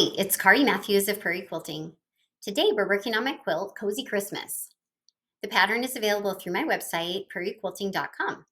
Hi, it's Kari Mathews of Prairie Quilting. Today we're working on my quilt, Cozy Christmas. The pattern is available through my website, prairiequilting.com.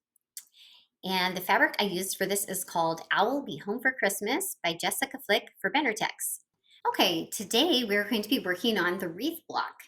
And the fabric I used for this is called Owl Be Home for Christmas by Jessica Flick for Bendertex. Okay, today we're going to be working on the wreath block.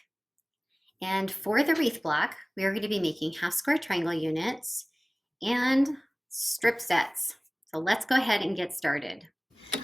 And for the wreath block, we are going to be making half square triangle units and strip sets. So let's go ahead and get started.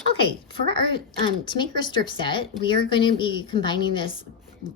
Okay, for our to make our strip set, we are going to be combining this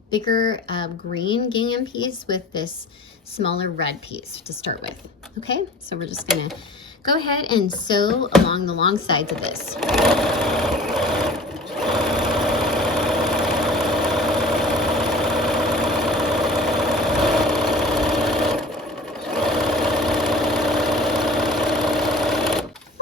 bigger green gingham piece with this smaller red piece to start with. Okay, so we're just going to go ahead and sew along the long sides of this.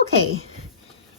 Okay.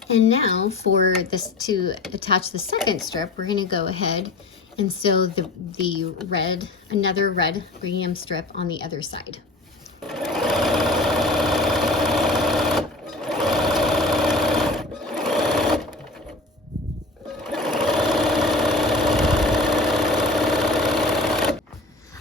And now for this to attach the second strip, we're going to go ahead and sew the red, another red gingham strip on the other side.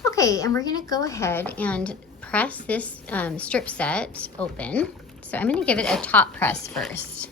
Okay, and we're going to go ahead and press this strip set open. So I'm going to give it a top press first.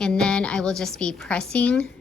And then I will just be pressing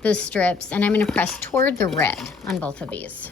those strips, and I'm going to press toward the red on both of these.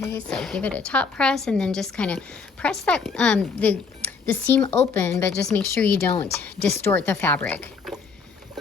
Okay, so give it a top press and then just kind of press that the seam open, but just make sure you don't distort the fabric.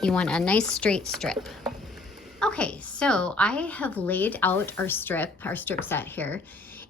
You want a nice straight strip. Okay, so I have laid out our strip set here,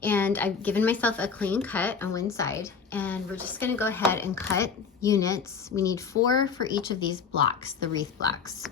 and I've given myself a clean cut on one side, and we're just gonna go ahead and cut units. We need 4 for each of these blocks, the wreath blocks.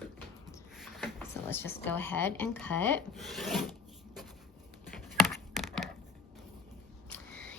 So let's just go ahead and cut.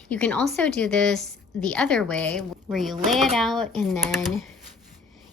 You can also do this the other way, where you lay it out and then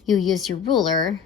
you use your ruler.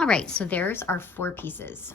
All right, so there's our 4 pieces.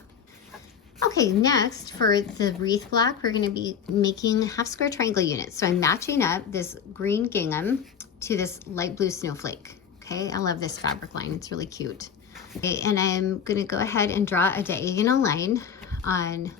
Okay, next for the wreath block, we're going to be making half square triangle units. So I'm matching up this green gingham to this light blue snowflake. Okay, I love this fabric line. It's really cute. Okay, and I'm going to go ahead and draw a diagonal line on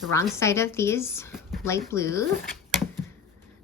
the wrong side of these light blue.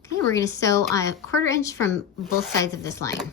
Okay, we're going to sew a 1/4 inch from both sides of this line.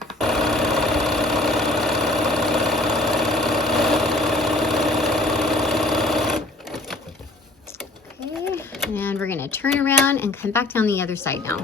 And we're going to turn around and come back down the other side now.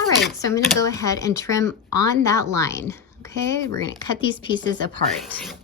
All right, so I'm going to go ahead and trim on that line. Okay, we're going to cut these pieces apart.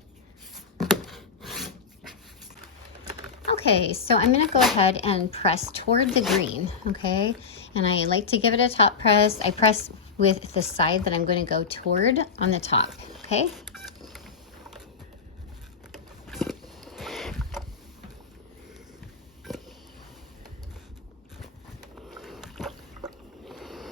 Okay, so I'm going to go ahead and press toward the green, okay? And I like to give it a top press. I press with the side that I'm going to go toward on the top, okay?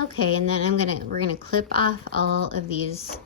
Okay, and then we're gonna clip off all of these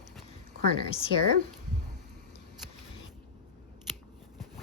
corners here.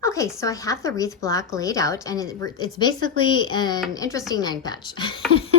Okay, so I have the wreath block laid out, and it's basically an interesting 9-patch.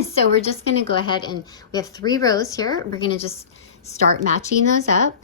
So we're just gonna go ahead, and we have 3 rows here. We're gonna just start matching those up,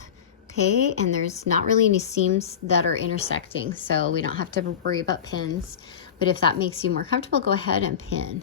okay? And there's not really any seams that are intersecting, so we don't have to worry about pins. But if that makes you more comfortable, go ahead and pin.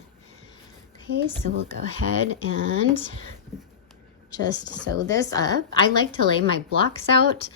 Okay, so we'll go ahead and just sew this up. I like to lay my blocks out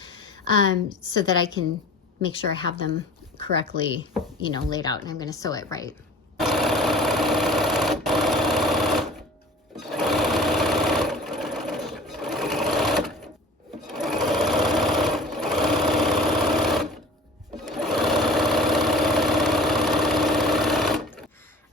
so that I can make sure I have them correctly, laid out, and I'm going to sew it right.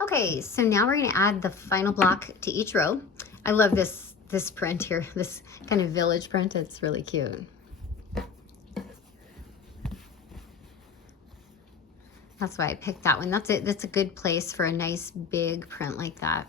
Okay, so now we're going to add the final block to each row. I love this print here, this kind of village print. It's really cute. That's why I picked that one. That's a good place for a nice big print like that.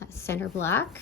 That center block.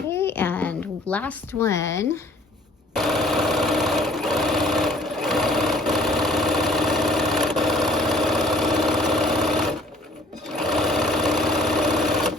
Okay, and last one.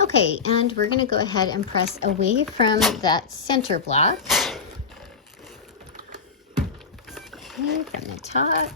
Okay, and we're gonna go ahead and press away from that center block. Okay, from the top.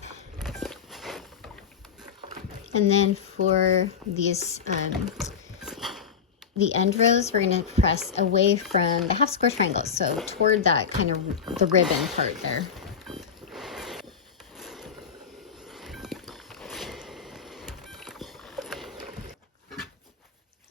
And then for these, the end rows, we're gonna press away from the half square triangles, so toward that kind of the ribbon part there.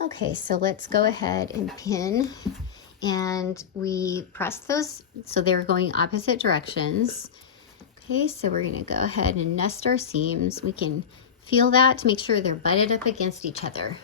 Okay, so let's go ahead and pin, and we press those so they're going opposite directions. Okay, so we're gonna go ahead and nest our seams. We can feel that to make sure they're butted up against each other.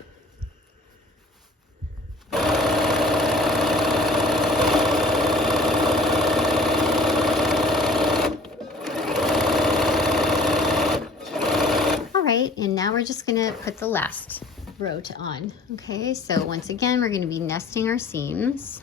All right, and now we're just gonna put the last row on. Okay, so once again, we're gonna be nesting our seams.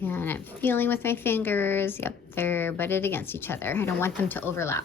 And I'm feeling with my fingers. Yep, they're butted against each other. I don't want them to overlap.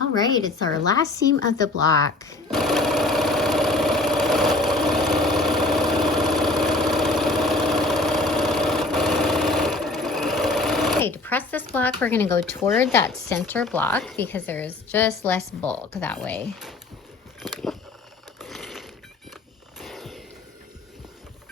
All right, it's our last seam of the block. Okay, to press this block, we're gonna go toward that center block because there's just less bulk that way.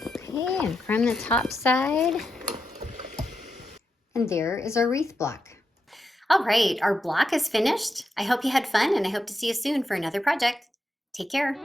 Okay, and from the top side, and there is our wreath block. All right, our block is finished. I hope you had fun, and I hope to see you soon for another project. Take care.